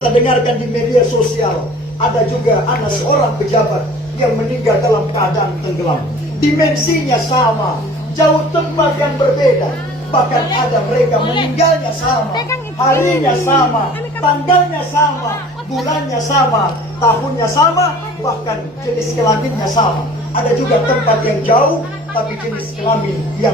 Kita dengarkan di media sosial, ada juga anak seorang pejabat yang meninggal dalam keadaan tenggelam. Dimensinya sama, jauh tempat yang berbeda. Bahkan ada mereka meninggalnya sama, harinya sama, tanggalnya sama, bulannya sama, tahunnya sama, bahkan jenis kelaminnya sama. Ada juga tempat yang jauh, tapi jenis kelamin yang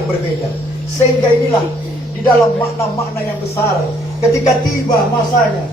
berbeda. Sehingga inilah di dalam makna-makna yang besar, ketika tiba masanya,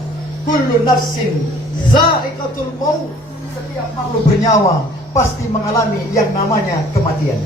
kullu nafsin za'iqatul maut, setiap makhluk bernyawa pasti mengalami yang namanya kematian.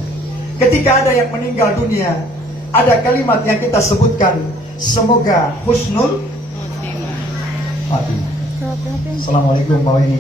Ketika ada yang meninggal dunia, ada kalimat yang kita sebutkan, semoga husnul khatimah. Assalamualaikum Pak Weni.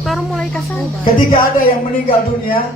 Baru mulai kasar. Ketika ada yang meninggal dunia,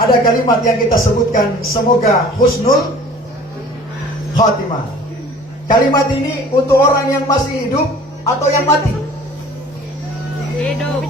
ada kalimat yang kita sebutkan, semoga husnul khatimah. Kalimat ini untuk orang yang masih hidup atau yang mati? Hidup.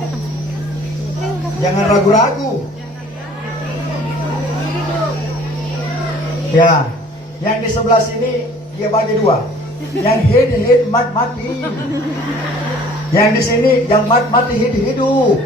Jangan ragu-ragu. Ya, yang di sebelah sini dia bagi dua. Yang head mati. Yang di sini yang mati hidup.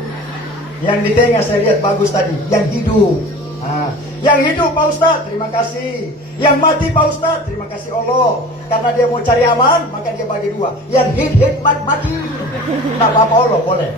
Yang di tengah saya lihat bagus tadi, yang hidup. Nah, yang hidup Pak Ustadz, terima kasih. Yang mati Pak Ustadz, terima kasih Allah. Karena dia mau cari aman, maka dia bagi dua. Yang hidup mati. Tidak apa-apa Allah, boleh.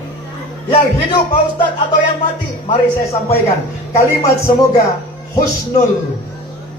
Yang hidup Pak Ustadz atau yang mati, mari saya sampaikan kalimat semoga husnul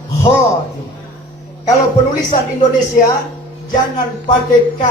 khatimah. Kalau penulisan Indonesia, jangan pakai K,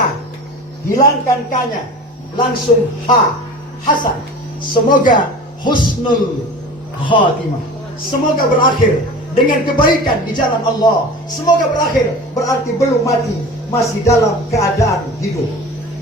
hilangkan K-nya, langsung H, Hasan. Semoga husnul khatimah. Semoga berakhir dengan kebaikan di jalan Allah. Semoga berakhir berarti belum mati, masih dalam keadaan hidup.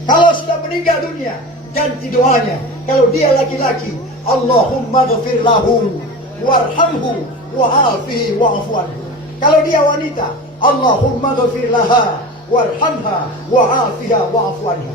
Kalau sudah meninggal dunia, ganti doanya. Kalau dia laki-laki, Allahumma ghafir lahu warhamhu wa'afihi wa'afu anhu. Kalau dia wanita, Allahumma ghafir laha warhamha wa'afiha wa'afu anha.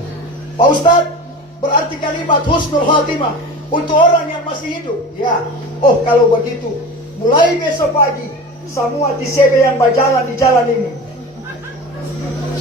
Pak Ustadz, berarti kalimat husnul khatimah untuk orang yang masih hidup. Ya, oh kalau begitu, mulai besok pagi, semua TCB yang berjalan di jalan ini,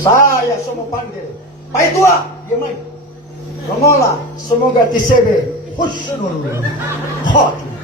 saya semua panggil, Pak Tua, dia main. Mengolah, semoga TCB husnul khatimah.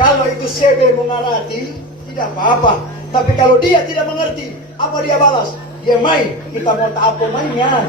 Kalau itu CB mengerti, tidak apa-apa. Tapi kalau dia tidak mengerti, apa dia balas? Dia main. Kita mau tak apa mainnya.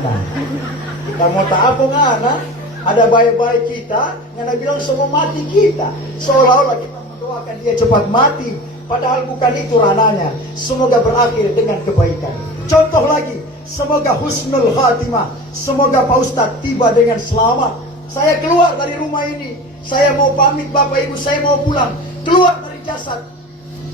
Kita mau tak apa ngana. Ada baik-baik kita yang bilang semua mati kita. Seolah-olah kita mendoakan dia cepat mati. Padahal bukan itu rananya. Semoga berakhir dengan kebaikan. Contoh lagi, semoga husnul khatimah. Semoga Pak Ustadz tiba dengan selamat. Saya keluar dari rumah ini, saya mau pamit Bapak Ibu, saya mau pulang. Keluar dari jasad.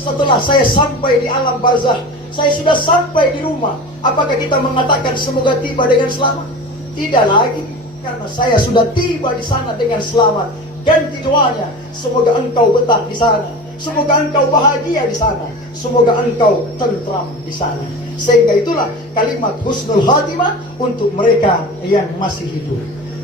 Setelah saya sampai di alam barzah, saya sudah sampai di rumah. Apakah kita mengatakan semoga tiba dengan selamat? Tidak lagi. Karena saya sudah tiba di sana dengan selamat. Ganti doanya, semoga engkau betah di sana. Semoga engkau bahagia di sana. Semoga engkau tentram di sana. Sehingga itulah kalimat husnul khatimah untuk mereka yang masih hidup.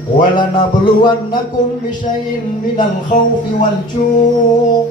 وَلَنَبْلُوَنَّكُمْ بِشَيْءٍ مِنَ الْخَوْفِ وَالْجُوعِ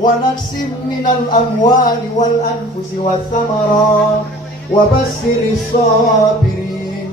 وَنَقْصٍ مِنَ الْأَمْوَالِ وَالْأَنْفُسِ وَالثَّمَرَاتِ وَبَشِّرِ الصَّابِرِينَ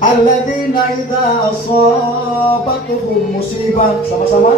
الَّذِينَ إِذَا أَصَابَتْهُمْ مُصِيبَةٌ sama-sama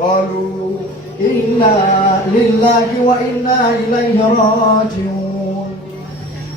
قَالُوا إِنَّا لِلَّهِ وَإِنَّا إِلَيْهِ رَاجِعُونَ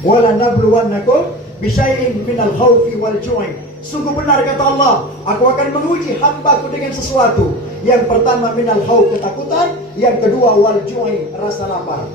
وَلَنَبْلُوَنَّكُمْ بِشَيْءٍ مِنَ الْخَوْفِ وَالْجُوعِ. Sungguh benar kata Allah, aku akan menguji hambaku dengan sesuatu. Yang pertama minal khauf, ketakutan. Yang kedua wal ju'i, rasa lapar.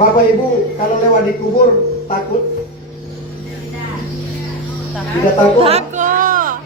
Bapak Ibu kalau lewat di kubur takut? Tidak takut? Takut.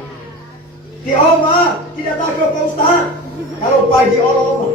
Di Oma tidak takut Pak Ustaz. Kalau pagi Oma,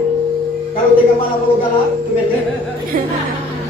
kalau tengah malam mau galak tumete.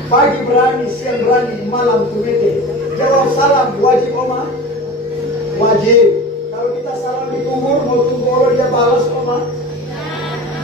Pagi berani, siang berani, malam tumete. Jawab salam wajib Oma. Wajib. Kalau kita salam di kubur, mau tunggu orang dia balas Oma?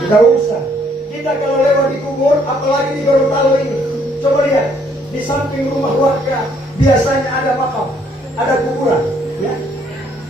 Tidak usah. Kita kalau lewat di kubur, apalagi di Gorontalo ini, coba lihat di samping rumah warga biasanya ada makam, ada kuburan. Ya.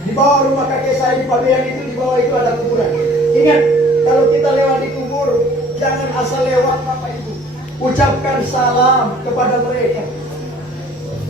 Di bawah rumah kakek saya di Pabean itu, di bawah itu ada kuburan. Ingat, kalau kita lewat di kubur, jangan asal lewat Bapak Ibu. Ucapkan salam kepada mereka.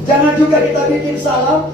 Jangan juga kita bikin salam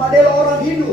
model orang Hindu.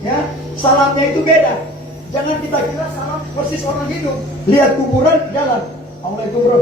Ya, salamnya itu beda. Jangan kita kira salam persis orang Hindu. Lihat kuburan, jalan. Assalamualaikum bro.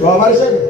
Dua baris saja.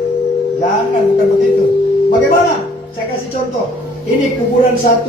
Jangan, bukan begitu. Bagaimana? Saya kasih contoh. Ini kuburan 1,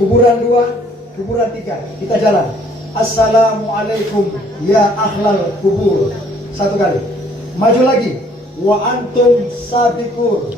kuburan 2, kuburan 3. Kita jalan. Assalamualaikum ya ahlal kubur. 1 kali. Maju lagi. Wa antum sabiqun.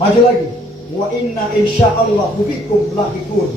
Maju lagi. Wa inna insyaallah bikum lahiqun.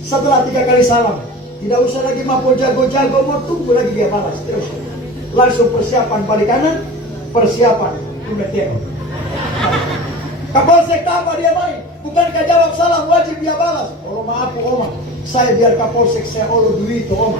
Setelah 3 kali salam, tidak usah lagi mampu jago-jago, mau tunggu lagi dia balas. Terus langsung persiapan balik kanan, persiapan tunda tengok. Kapolsek apa dia main? Bukankah jawab salam wajib dia balas? Oh maaf Oma, saya biar Kapolsek saya olo duit Oma.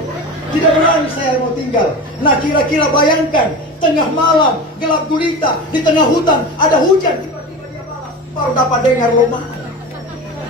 Tidak berani saya mau tinggal. Nah kira-kira bayangkan, tengah malam, gelap gulita, di tengah hutan, ada hujan, tiba-tiba dia balas. Baru dapat dengar lo marah.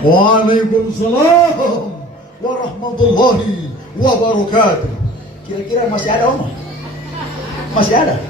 Waalaikumsalam warahmatullahi wabarakatuh. Kira-kira masih ada Oma? Masih ada?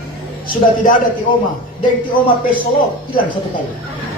Sudah tidak ada Ti Oma. Dan Ti Oma pesolok hilang 1 kali.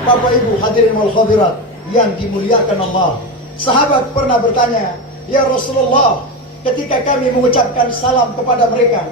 Bapak Ibu hadirin wal hadirat yang dimuliakan Allah. Sahabat pernah bertanya, ya Rasulullah, ketika kami mengucapkan salam kepada mereka,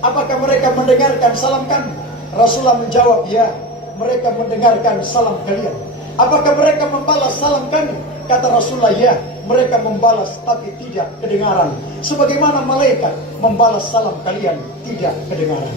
apakah mereka mendengarkan salam kami? Rasulullah menjawab, ya, mereka mendengarkan salam kalian. Apakah mereka membalas salam kami? Kata Rasulullah, ya, mereka membalas tapi tidak kedengaran. Sebagaimana malaikat membalas salam kalian tidak kedengaran.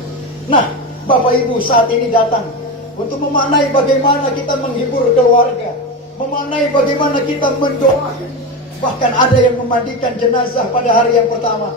Nah, Bapak Ibu saat ini datang untuk memaknai bagaimana kita menghibur keluarga, memaknai bagaimana kita mendoakan. Bahkan ada yang memandikan jenazah pada hari yang pertama.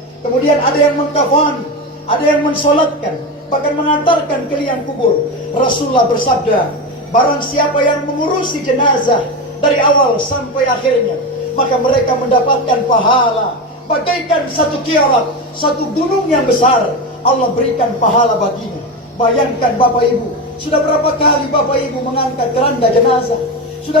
Kemudian ada yang mengkafani, ada yang mensolatkan, bahkan mengantarkan ke liang kubur. Rasulullah bersabda, barang siapa yang mengurusi jenazah dari awal sampai akhirnya, maka mereka mendapatkan pahala bagaikan satu kiarat, satu gunung yang besar. Allah berikan pahala baginya. Bayangkan Bapak Ibu, sudah berapa kali Bapak Ibu mengangkat keranda jenazah? Sudah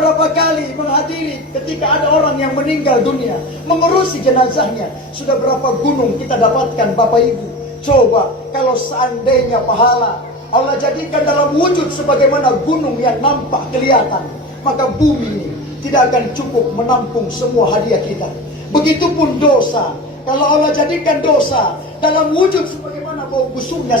berapa kali menghadiri ketika ada orang yang meninggal dunia, mengurusi jenazahnya? Sudah berapa gunung kita dapatkan Bapak Ibu? Coba kalau seandainya pahala Allah jadikan dalam wujud sebagaimana gunung yang nampak kelihatan, maka bumi ini tidak akan cukup menampung semua hadiah kita. Begitupun dosa, kalau Allah jadikan dosa dalam wujud sebagaimana bau busuknya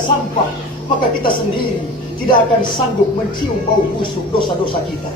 sampah, maka kita sendiri tidak akan sanggup mencium bau busuk dosa-dosa kita.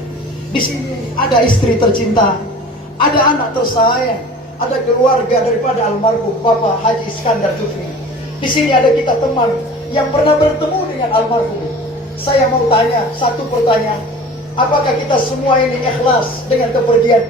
Di sini ada istri tercinta, ada anak tersayang, ada keluarga daripada almarhum Bapak Haji Iskandar Jufri. Di sini ada kita teman yang pernah bertemu dengan almarhum. Saya mau tanya satu pertanyaan, apakah kita semua ini ikhlas dengan kepergian?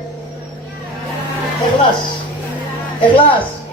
Ikhlas, ikhlas.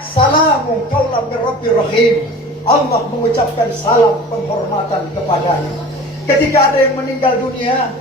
Salamun qaulan min Rabbir Rahim. Allah mengucapkan salam penghormatan kepadanya. Ketika ada yang meninggal dunia,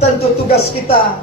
tentu tugas kita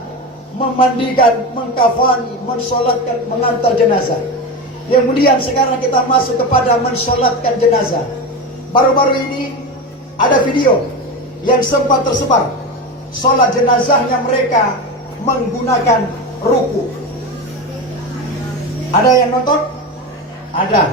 memandikan, mengkafani, mensolatkan, mengantar jenazah. Kemudian sekarang kita masuk kepada mensolatkan jenazah. Baru-baru ini ada video yang sempat tersebar. Solat jenazahnya mereka menggunakan ruku. Ada yang nonton? Ada.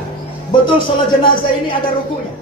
Betul solat jenazah ini ada rukunya?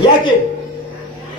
Yakin?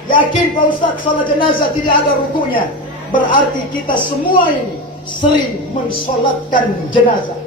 Yakin Pak Ustadz solat jenazah tidak ada rukunya? Berarti kita semua ini sering mensolatkan jenazah.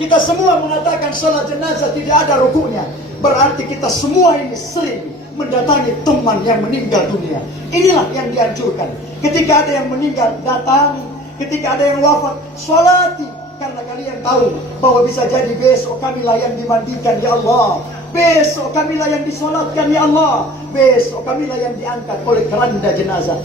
Kita semua mengatakan solat jenazah tidak ada rukunya. Berarti kita semua ini sering mendatangi teman yang meninggal dunia. Inilah yang dianjurkan. Ketika ada yang meninggal, datang. Ketika ada yang wafat, sholati. Karena kalian tahu bahwa bisa jadi besok kamilah yang dimandikan ya Allah. Besok kamilah yang disolatkan ya Allah. Besok kamilah yang diangkat oleh keranda jenazah.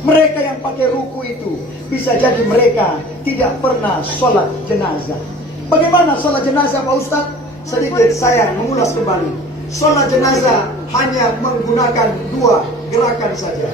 Mereka yang pakai ruku itu bisa jadi mereka tidak pernah sholat jenazah. Bagaimana sholat jenazah Pak Ustadz? Sedikit saya mengulas kembali. Sholat jenazah hanya menggunakan 2 gerakan saja.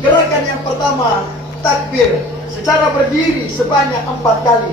Gerakan yang pertama, takbir secara berdiri sebanyak 4 kali.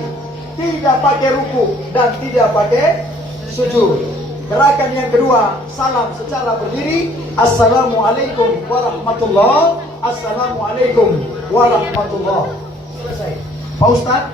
Tidak pakai ruku dan tidak pakai sujud. Gerakan yang kedua, salam secara berdiri. Assalamualaikum warahmatullahi. Assalamualaikum warahmatullahi. Selesai. Pak Ustadz,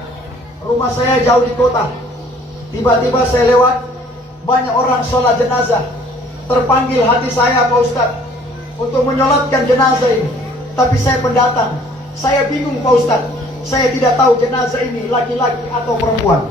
rumah saya jauh di kota. Tiba-tiba saya lewat, banyak orang sholat jenazah. Terpanggil hati saya Pak Ustadz untuk menyolatkan jenazah ini. Tapi saya pendatang. Saya bingung Pak Ustadz. Saya tidak tahu jenazah ini laki-laki atau perempuan.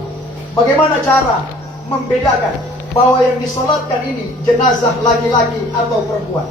Bagaimana cara membedakan bahwa yang disolatkan ini jenazah laki-laki atau perempuan?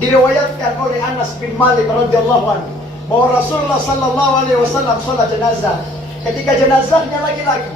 Diriwayatkan oleh Anas bin Malik radhiyallahu anhu bahwa Rasulullah sallallahu alaihi wasallam sholat jenazah. Ketika jenazahnya laki-laki,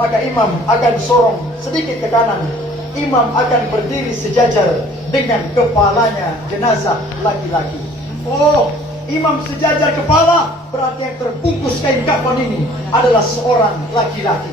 maka imam akan sorong sedikit ke kanan. Imam akan berdiri sejajar dengan kepalanya jenazah laki-laki. Oh, imam sejajar kepala, berarti yang terbungkus kain kafan ini adalah seorang laki-laki.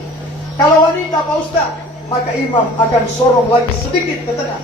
Kalau wanita Pak Ustaz, maka imam akan sorong lagi sedikit ke tengah.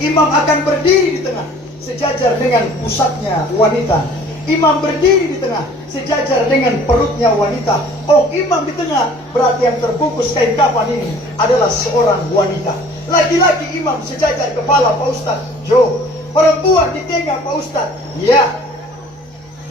Imam akan berdiri di tengah, sejajar dengan pusatnya wanita. Imam berdiri di tengah, sejajar dengan perutnya wanita. Oh, imam di tengah, berarti yang terbungkus kain kafan ini adalah seorang wanita. Laki-laki imam sejajar kepala Pak Ustaz. Jo, perempuan di tengah Pak Ustaz. Ya.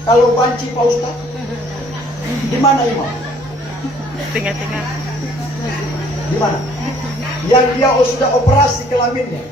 Kalau banci Pak Ustaz, di mana imam? Tengah-tengah. Di mana? Yang dia sudah operasi kelaminnya,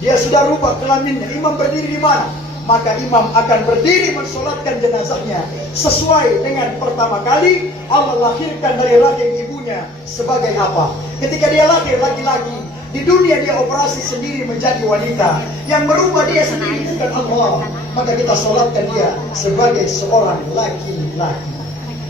dia sudah rubah kelaminnya. Imam berdiri di mana? Maka imam akan berdiri mensolatkan jenazahnya sesuai dengan pertama kali Allah lahirkan dari rahim ibunya sebagai apa. Ketika dia lahir laki-laki, di dunia dia operasi sendiri menjadi wanita. Yang merubah dia sendiri bukan Allah. Maka kita solatkan dia sebagai seorang laki-laki.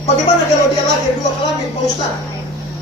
Bagaimana kalau dia lahir dua kelamin Pak Ustaz?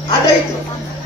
Ada itu.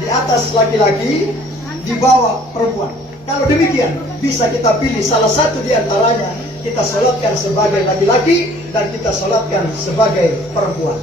Di atas laki-laki, di bawah perempuan. Kalau demikian, bisa kita pilih salah satu di antaranya. Kita solatkan sebagai laki-laki dan kita solatkan sebagai perempuan.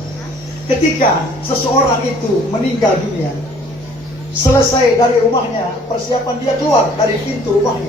Ketika seseorang itu meninggal dunia, selesai dari rumahnya, persiapan dia keluar dari pintu rumahnya,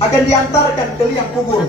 akan diantarkan ke liang kubur.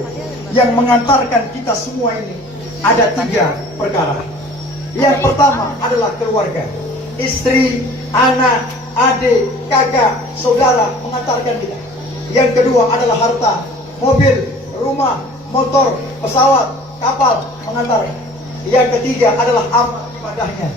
Yang mengantarkan kita semua ini ada 3 perkara. Yang pertama adalah keluarga. Istri, anak, adik, kakak, saudara mengantarkan kita. Yang kedua adalah harta, mobil, rumah, motor, pesawat, kapal mengantarkan. Yang ketiga adalah amal ibadahnya.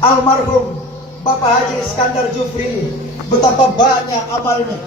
Almarhum Bapak Haji Iskandar Jufri, betapa banyak amalnya,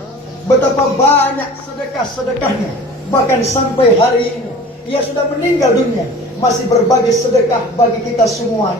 betapa banyak sedekah-sedekahnya. Bahkan sampai hari ini ia sudah meninggal dunia, masih berbagi sedekah bagi kita semua.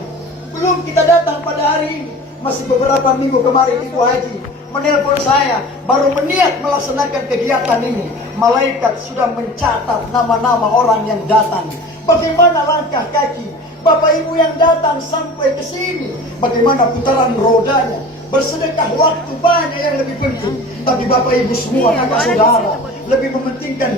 Belum kita datang pada hari ini, masih beberapa minggu kemarin Ibu Haji menelpon saya, baru berniat melaksanakan kegiatan ini. Malaikat sudah mencatat nama-nama orang yang datang. Bagaimana langkah kaki Bapak Ibu yang datang sampai ke sini? Bagaimana putaran rodanya? Bersedekah waktu banyak yang lebih penting. Tapi Bapak Ibu semua kakak saudara lebih mementingkan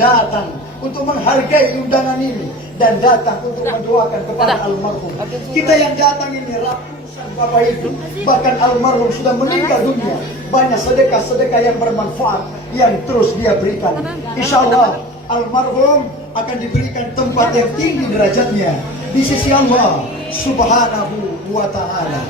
datang untuk menghargai undangan ini dan datang untuk mendoakan kepada almarhum. Kita yang datang ini ratusan Bapak Ibu, bahkan almarhum sudah meninggal dunia. Banyak sedekah-sedekah yang bermanfaat yang terus dia berikan. Insya Allah almarhum akan diberikan tempat yang tinggi derajatnya di sisi Allah Subhanahu wa ta'ala.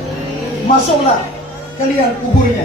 Masuklah kalian kuburnya.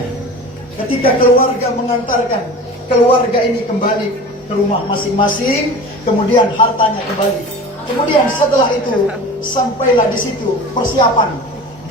Ketika keluarga mengantarkan keluarga ini kembali ke rumah masing-masing, kemudian hartanya kembali. Kemudian setelah itu sampailah di situ persiapan.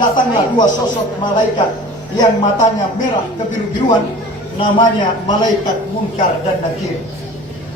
Datanglah 2 sosok malaikat yang matanya merah kebiru-biruan, namanya malaikat Munkar dan Nakir.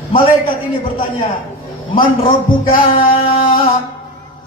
Malaikat ini bertanya, "Man rabbuka?"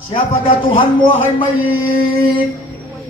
Siapakah Tuhanmu wahai mayit?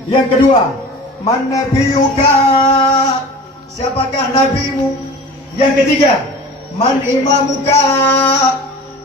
Yang kedua, "Man nabiyuka?" Siapakah nabimu? Yang ketiga, "Man imamuka?"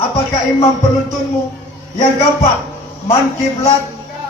Apakah imam penuntunmu? Yang keempat, "Man kiblatka?"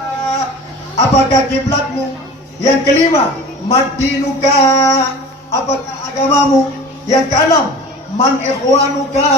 Apakah kiblatmu? Yang kelima, "Man dinuka?" Apakah agamamu? Yang keenam, "Man ikhwanuka?"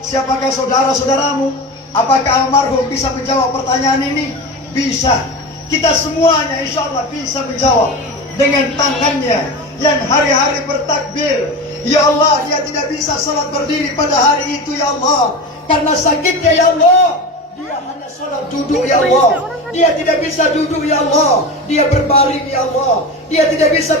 Siapakah saudara-saudaramu? Apakah almarhum bisa menjawab pertanyaan ini? Bisa. Kita semuanya insya Allah bisa menjawab dengan tangannya yang hari-hari bertakbir. Ya Allah, dia tidak bisa salat berdiri pada hari itu ya Allah, karena sakitnya ya Allah. Dia hanya salat duduk ya Allah. Dia tidak bisa duduk ya Allah. Dia berbaring ya Allah. Dia tidak bisa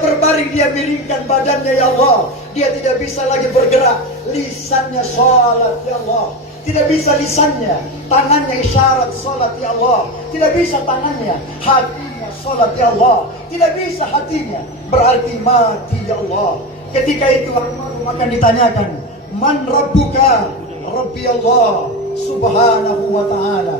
berbaring, dia miringkan badannya ya Allah. Dia tidak bisa lagi bergerak. Lisannya salat ya Allah. Tidak bisa lisannya, tangannya isyarat salat ya Allah. Tidak bisa tangannya, hatinya salat ya Allah. Tidak bisa hatinya, berarti mati ya Allah. Ketika itu akan ditanyakan, "Man rabbuka?" Rabbi Allah Subhanahu wa ta'ala.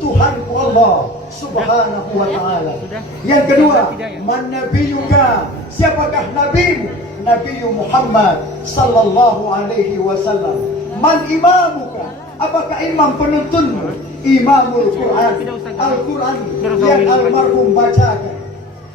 Tuhanku Allah Subhanahu wa ta'ala. Yang kedua, man nabiyuka, siapakah nabimu? Nabi Muhammad sallallahu alaihi wasallam. Man imamuka, apakah imam penuntunmu? Imamul Quran, Al-Quran yang almarhum bacakan,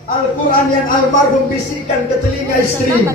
Al-Quran yang almarhum bisikkan ke telinga istri,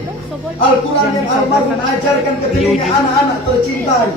Al-Quran yang almarhum ajarkan ke telinga anak-anak tercintai,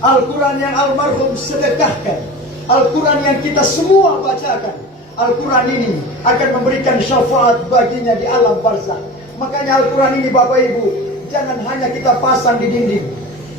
Al-Quran yang almarhum sedekahkan, Al-Quran yang kita semua bacakan. Al-Quran ini akan memberikan syafaat baginya di alam barzakh. Makanya Al-Quran ini Bapak Ibu, jangan hanya kita pasang di dinding,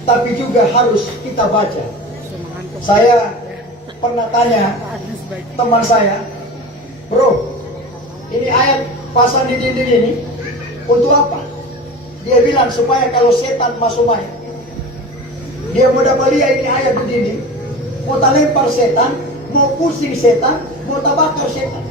tapi juga harus kita baca. Saya pernah tanya teman saya, bro, ini ayat pasang di dinding ini untuk apa? Dia bilang supaya kalau setan masuk main, dia mau dapat lihat ini ayat di dinding, mau tak lempar setan, mau pusing setan, mau tak bakar setan.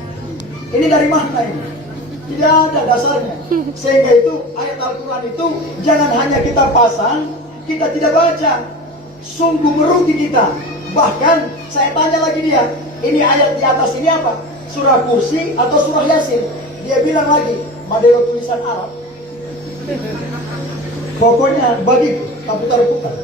Ini dari mana ini? Tidak ada dasarnya. Sehingga itu ayat Al-Quran itu jangan hanya kita pasang, kita tidak baca. Sungguh merugi kita. Bahkan saya tanya lagi dia, ini ayat di atas ini apa? Surah Kursi atau surah Yasin? Dia bilang lagi, model tulisan Arab. Pokoknya bagiku, tak putar-putar.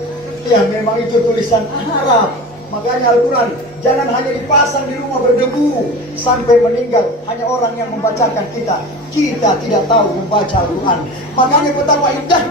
Ya memang itu tulisan Arab. Makanya Al-Quran jangan hanya dipasang di rumah berdebu sampai meninggal. Hanya orang yang membacakan kita. Kita tidak tahu membaca Al-Quran. Makanya betapa indah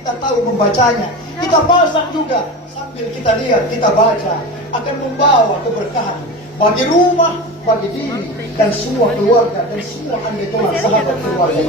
kita tahu membacanya. Kita pasang juga sambil kita lihat, kita baca. Akan membawa keberkahan bagi rumah, bagi diri, dan semua keluarga, dan semua anggota sahabat keluarga.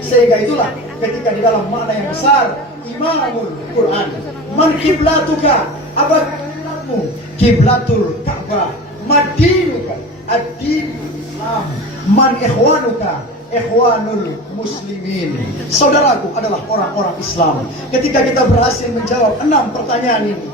Sehingga itulah ketika di dalam makna yang besar, Imamul Quran. Man kiblatuka, apa kiblatmu? Kiblatul Ka'bah. Madinuka, ad-din Islam. Man ikhwanuka, ikhwanul muslimin. Saudaraku adalah orang-orang Islam. Ketika kita berhasil menjawab 6 pertanyaan ini,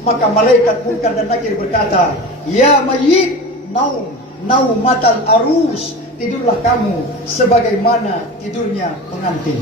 maka malaikat Munkar dan Nakir berkata, ya mayyit naum naumatal arus, tidurlah kamu sebagaimana tidurnya pengantin.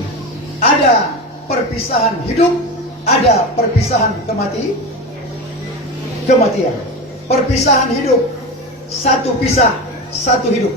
Ada perpisahan hidup, ada perpisahan kematian. Perpisahan hidup, satu pisah, satu hidup.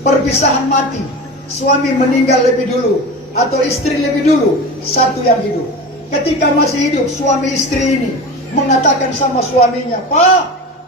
Perpisahan mati, suami meninggal lebih dulu atau istri lebih dulu, satu yang hidup. Ketika masih hidup, suami istri ini mengatakan sama suaminya, Pak,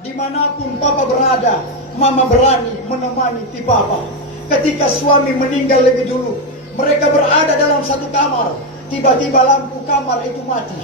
dimanapun Papa berada, Mama berani menemani ti Papa. Ketika suami meninggal lebih dulu, mereka berada dalam satu kamar. Tiba-tiba lampu kamar itu mati.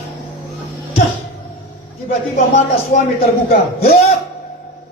Tiba-tiba mata suami terbuka.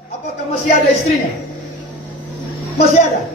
Apakah masih ada istrinya? Masih ada.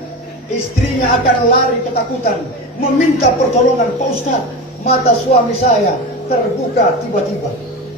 Istrinya akan lari ketakutan, meminta pertolongan. Pak Ustaz, mata suami saya terbuka tiba-tiba.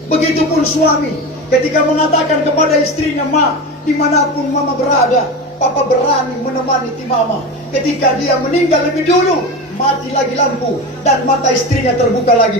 Begitupun suami ketika mengatakan kepada istrinya, Ma, dimanapun Mama berada, Papa berani menemani ti Mama. Ketika dia meninggal lebih dulu, mati lagi lampu dan mata istrinya terbuka lagi.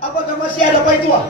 Apakah masih ada Pak Itua?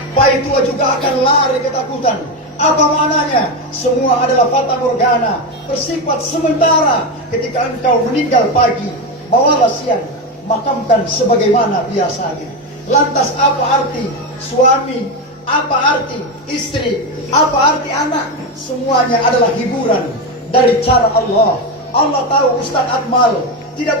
Pak Itua juga akan lari ketakutan. Apa maknanya? Semua adalah fata morgana, bersifat sementara. Ketika engkau meninggal pagi, bawalah siang, makamkan sebagaimana biasanya. Lantas apa arti suami? Apa arti istri? Apa arti anak? Semuanya adalah hiburan dari cara Allah. Allah tahu Ustaz Akmal, tidak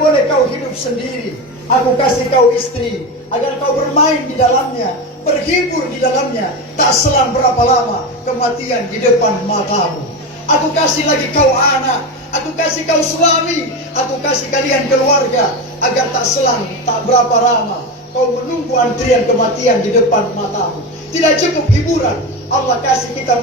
boleh kau hidup sendiri. Aku kasih kau istri agar kau bermain di dalamnya, berhibur di dalamnya. Tak selang berapa lama kematian di depan matamu. Aku kasih lagi kau anak, aku kasih kau suami, aku kasih kalian keluarga, agar tak selang tak berapa lama kau menunggu antrian kematian di depan matamu. Tidak cukup hiburan, Allah kasih kita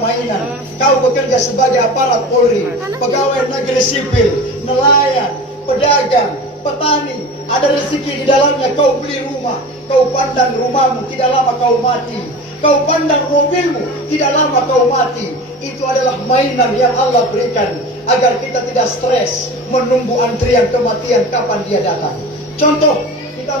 mainan. Kau bekerja sebagai aparat Polri, pegawai negeri sipil, nelayan, pedagang, petani. Ada rezeki di dalamnya. Kau beli rumah, kau pandang rumahmu, tidak lama kau mati. Kau pandang mobilmu, tidak lama kau mati. Itu adalah mainan yang Allah berikan agar kita tidak stres menunggu antrian kematian kapan dia datang. Contoh, kita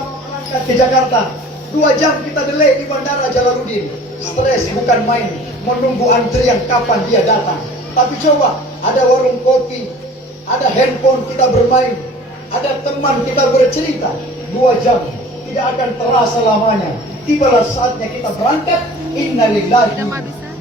berangkat ke Jakarta, 2 jam kita delay di Bandara Jalaluddin. Stres bukan main, menunggu antrian kapan dia datang. Tapi coba, ada warung kopi, ada handphone kita bermain, ada teman kita bercerita. 2 jam tidak akan terasa lamanya. Tibalah saatnya kita berangkat. Innalillahi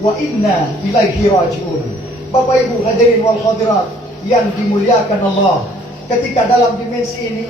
wa inna ilaihi raji'un. Bapak Ibu hadirin wal hadirat yang dimuliakan Allah, ketika dalam dimensi ini,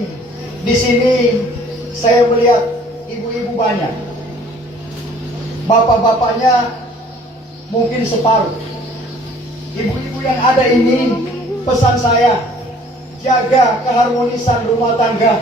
di sini saya melihat ibu-ibu banyak, bapak-bapaknya mungkin separuh. Ibu-ibu yang ada ini, pesan saya, jaga keharmonisan rumah tangga,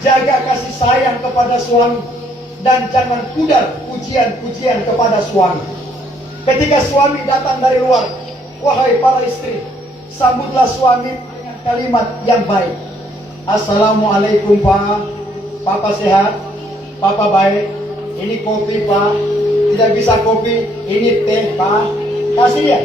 jaga kasih sayang kepada suami, dan jangan pudar pujian-pujian kepada suami. Ketika suami datang dari luar, wahai para istri, sambutlah suami dengan kalimat yang baik. Assalamualaikum Pak, Papa sehat, Papa baik, ini kopi Pak, tidak bisa kopi, ini teh Pak, kasih ya.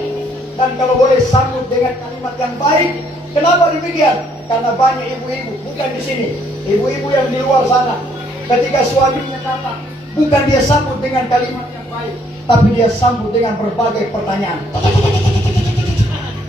Dan kalau boleh sambut dengan kalimat yang baik. Kenapa demikian? Karena banyak ibu-ibu, bukan di sini, ibu-ibu yang di luar sana, ketika suaminya datang, bukan dia sambut dengan kalimat yang baik, tapi dia sambut dengan berbagai pertanyaan.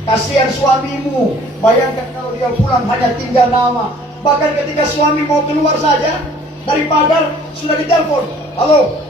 Kasihan suamimu, bayangkan kalau dia pulang hanya tinggal nama. Bahkan ketika suami mau keluar saja dari pagar, sudah ditelepon, halo,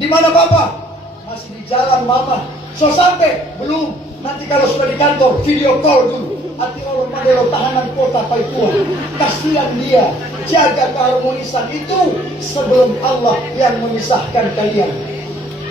di mana Bapak? Masih di jalan Mama. So sampai? Belum. Nanti kalau sudah di kantor, video call dulu. Hati Allah Madelo tahanan kota Paitua. Kasihan dia. Jaga keharmonisan itu sebelum Allah yang memisahkan kalian.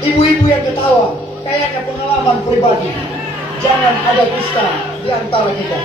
Ibu-ibu yang ketawa, kayaknya pengalaman pribadi. Jangan ada dusta di antara kita.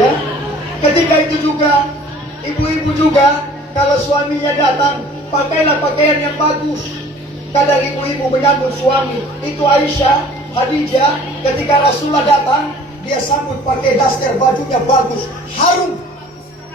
Ya. Ketika itu juga, ibu-ibu juga, kalau suaminya datang, pakailah pakaian yang bagus. Kadang ibu-ibu menyambut suami. Itu Aisyah, Khadijah, ketika Rasulullah datang, dia sambut pakai daster, bajunya bagus, harum.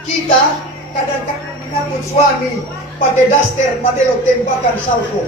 Kita kadang-kadang menyambut suami pakai daster, model tembakan salvo,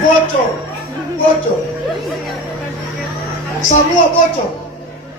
bocor, semua bocor,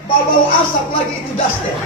bau asap lagi itu daster.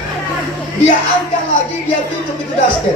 Dia angkat lagi, dia tutup itu daster.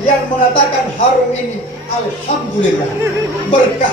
Yang mengatakan harum ini, alhamdulillah, berkah.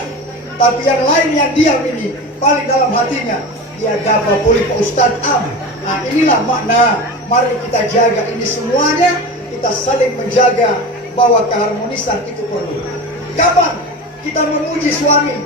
Tapi yang lain yang diam ini, paling dalam hatinya, dia dapat boleh Pak Ustadz Am. Nah inilah makna, mari kita jaga ini semuanya, kita saling menjaga bahwa keharmonisan itu perlu. Kapan kita memuji suami?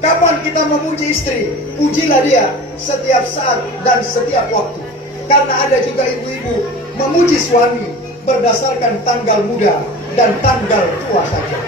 Kapan kita memuji istri? Pujilah dia setiap saat dan setiap waktu. Karena ada juga ibu-ibu memuji suami berdasarkan tanggal muda dan tanggal tua saja.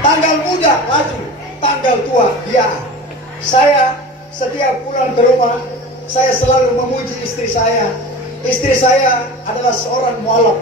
Tanggal muda laju, tanggal tua ya. Saya setiap pulang ke rumah, saya selalu memuji istri saya. Istri saya adalah seorang mualaf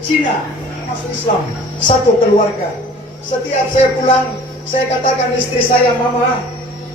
Cina, masuk Islam, satu keluarga. Setiap saya pulang, saya katakan istri saya, Mama,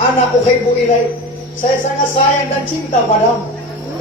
anak uhibbu ilaik. Saya sangat sayang dan cinta padamu.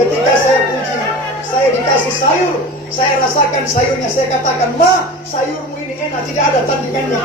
Ketika saya puji, saya dikasih sayur, saya rasakan sayurnya, saya katakan, Ma, sayurmu ini enak, tidak ada tandingannya.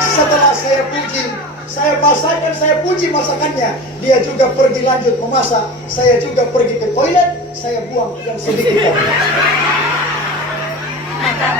Setelah saya puji, saya masakan, saya puji masakannya, dia juga pergi lanjut memasak, saya juga pergi ke toilet, saya buang yang sedikit.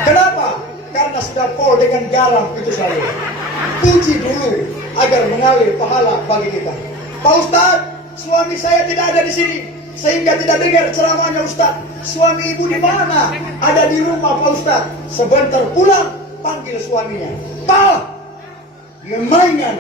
Kenapa? Karena sudah pol dengan garam itu saya. Puji dulu agar mengalir pahala bagi kita. Pak Ustadz, suami saya tidak ada di sini, sehingga tidak dengar ceramahnya Ustadz. Suami ibu di mana? Ada di rumah Pak Ustadz. Sebentar pulang, panggil suaminya. Pak, dia mainan.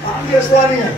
Panggil suaminya.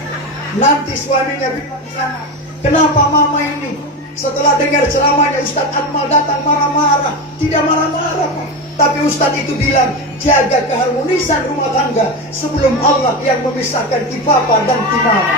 Nanti suaminya bilang di sana, kenapa mama ini setelah dengar ceramahnya Ustadz Akmal datang marah-marah? Tidak marah-marah Pak, tapi Ustadz itu bilang jaga keharmonisan rumah tangga sebelum Allah yang memisahkan ti papa dan ti mama.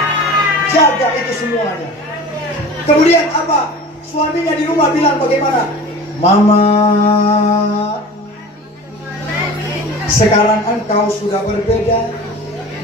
Jaga itu semuanya. Kemudian apa? Suaminya di rumah bilang bagaimana? Mama, sekarang engkau sudah berbeda.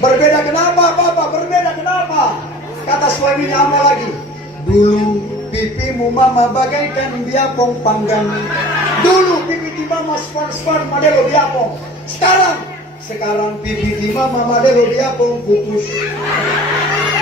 Berbeda kenapa Papa? Berbeda kenapa? Kata suaminya apa lagi? Dulu pipimu mama bagaikan biapong panggang. Dulu pipi di mama span madelo biapong. Sekarang pipi di mama madelo biapong pupus.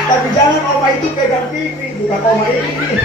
Tapi jangan oma itu pegang pipi, bukan oma ini.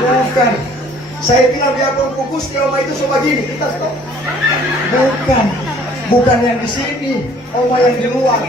Bukan. Saya bilang biapong pupus, di oma itu coba gini, kita stop. Bukan yang di sini, oma yang di luar.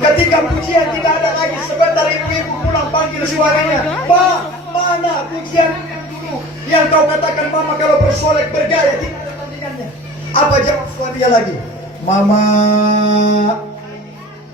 Ketika pujian tidak ada lagi, sebentar ibu-ibu pulang panggil suaranya, Pak, mana pujian yang dulu yang kau katakan mama kalau bersolek bergaya tidak ada tandingannya. Apa jawab suaminya lagi? Mama,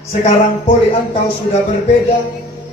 Sekarang poli engkau sudah berbeda.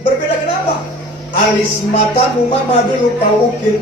Berbeda kenapa? Alis matamu mama dulu kau ukir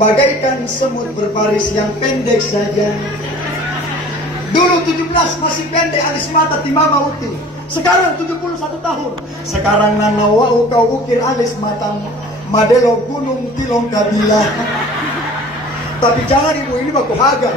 bagaikan semut berbaris yang pendek saja. Dulu 17 masih pendek alis mata di mama ukir. Sekarang 71 tahun. Sekarang nanawau kau ukir alis matamu Madelo gunung tilong kabila. Tapi jangan ibu ini baku hagar.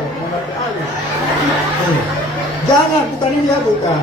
Jangan, bukan ini ya, bukan.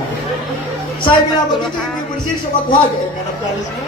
Saya bilang begitu ibu bersih sama baku hagar. Karena karisma.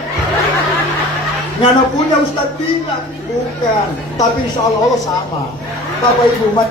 Ngana punya Ustadz Bina. Bukan. Tapi insya Allah sama. Bapak ibu umat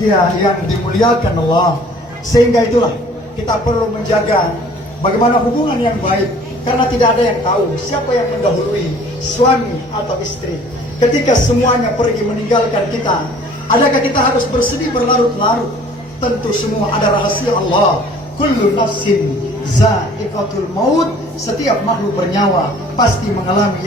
yang dimuliakan Allah. Sehingga itulah kita perlu menjaga bagaimana hubungan yang baik. Karena tidak ada yang tahu siapa yang mendahului suami atau istri. Ketika semuanya pergi meninggalkan kita, adakah kita harus bersedih berlarut-larut? Tentu semua ada rahasia Allah. Kullu nafsin za'iqatul maut. Setiap makhluk bernyawa pasti mengalami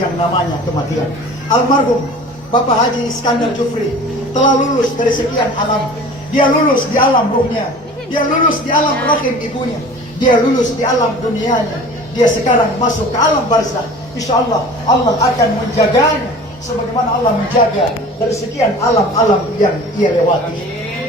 yang namanya kematian. Almarhum Bapak Haji Iskandar Jufri telah lulus dari sekian alam. Dia lulus di alam ruhnya. Dia lulus di alam rahim ibunya. Dia lulus di alam dunianya. Dia sekarang masuk ke alam barzah. Insya Allah Allah akan menjaganya sebagaimana Allah menjaga dari sekian alam-alam yang ia lewati.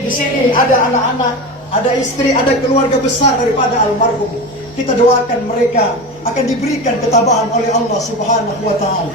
Di sini ada anak-anak, ada istri, ada keluarga besar daripada almarhum. Kita doakan mereka akan diberikan ketabahan oleh Allah Subhanahu wa taala.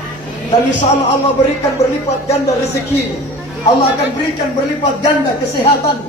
Dan insya Allah Allah berikan berlipat ganda rezeki. Allah akan berikan berlipat ganda kesehatan.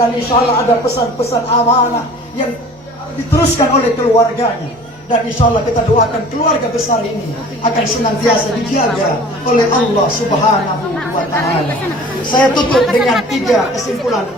Dan insya Allah ada pesan-pesan amanah yang diteruskan oleh keluarganya. Dan insya Allah kita doakan keluarga besar ini akan senantiasa dijaga oleh Allah Subhanahu wa ta'ala. Saya tutup dengan 3 kesimpulan.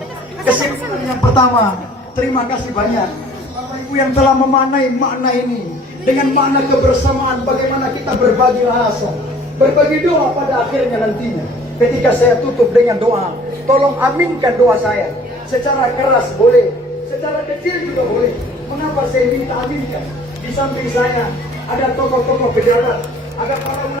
Kesimpulan yang pertama, terima kasih banyak Bapak Ibu yang telah memaknai makna ini dengan makna kebersamaan, bagaimana kita berbagi rasa, berbagi doa pada akhirnya nantinya. Ketika saya tutup dengan doa, tolong aminkan doa saya. Secara keras boleh, secara kecil juga boleh. Mengapa saya minta aminkan? Di samping saya ada tokoh-tokoh pejabat, ada para ulama.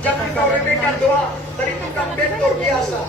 Jangan kau remehkan doa dari tukang bentor biasa.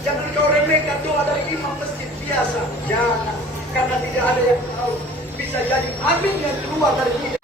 Jangan kau remehkan doa dari imam masjid biasa. Jangan, karena tidak ada yang tahu. Bisa jadi amin yang keluar dari kita.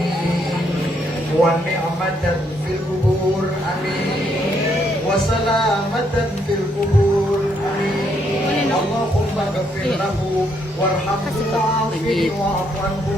Wa ni'matan fil kubur, amin. Wa salamatan fil kubur, amin. Allahumma ghafir lahu warhamhu wa'afihi wa'fu anhu.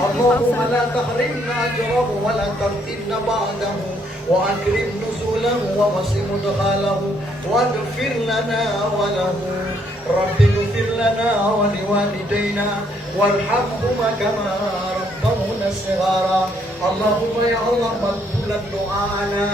Allahumma la tahrimna ajrahu wa la taftinna ba'dahu wa akrim nuzulahu wa wasim mudkhalahu waghfir lana wa lahu. Rabbi ighfir lana wa liwalidayna warhamhuma kama rabbawna shighara. Allahumma ya Allah maqbul du'ana,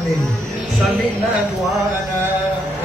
amin. Sami'na du'ana,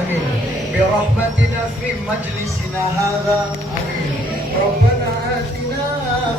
amin. برحمتنا في مجلسنا هذا آمين. ربنا آتنا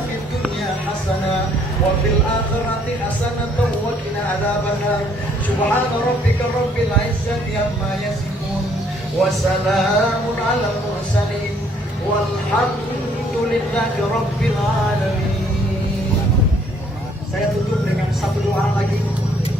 في الدنيا حسنة وفي الآخرة حسنة وقنا عذاب النار. سبحان ربك رب العزة عما يصفون وسلام على المرسلين والحمد لله رب العالمين. Saya tutup dengan satu doa lagi,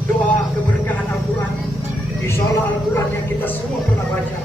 doa keberkahan Al-Quran. Insya Allah Al-Quran yang kita semua pernah baca,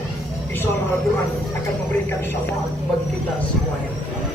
insya Allah Al-Quran akan memberikan syafaat bagi kita semuanya.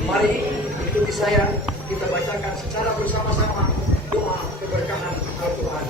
Mari ikuti saya, kita bacakan secara bersama-sama doa keberkahan Al-Quran.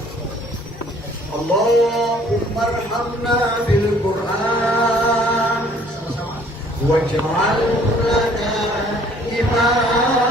Allahumma arhamna bil Quran. Sama-sama. Waj'al lana imam.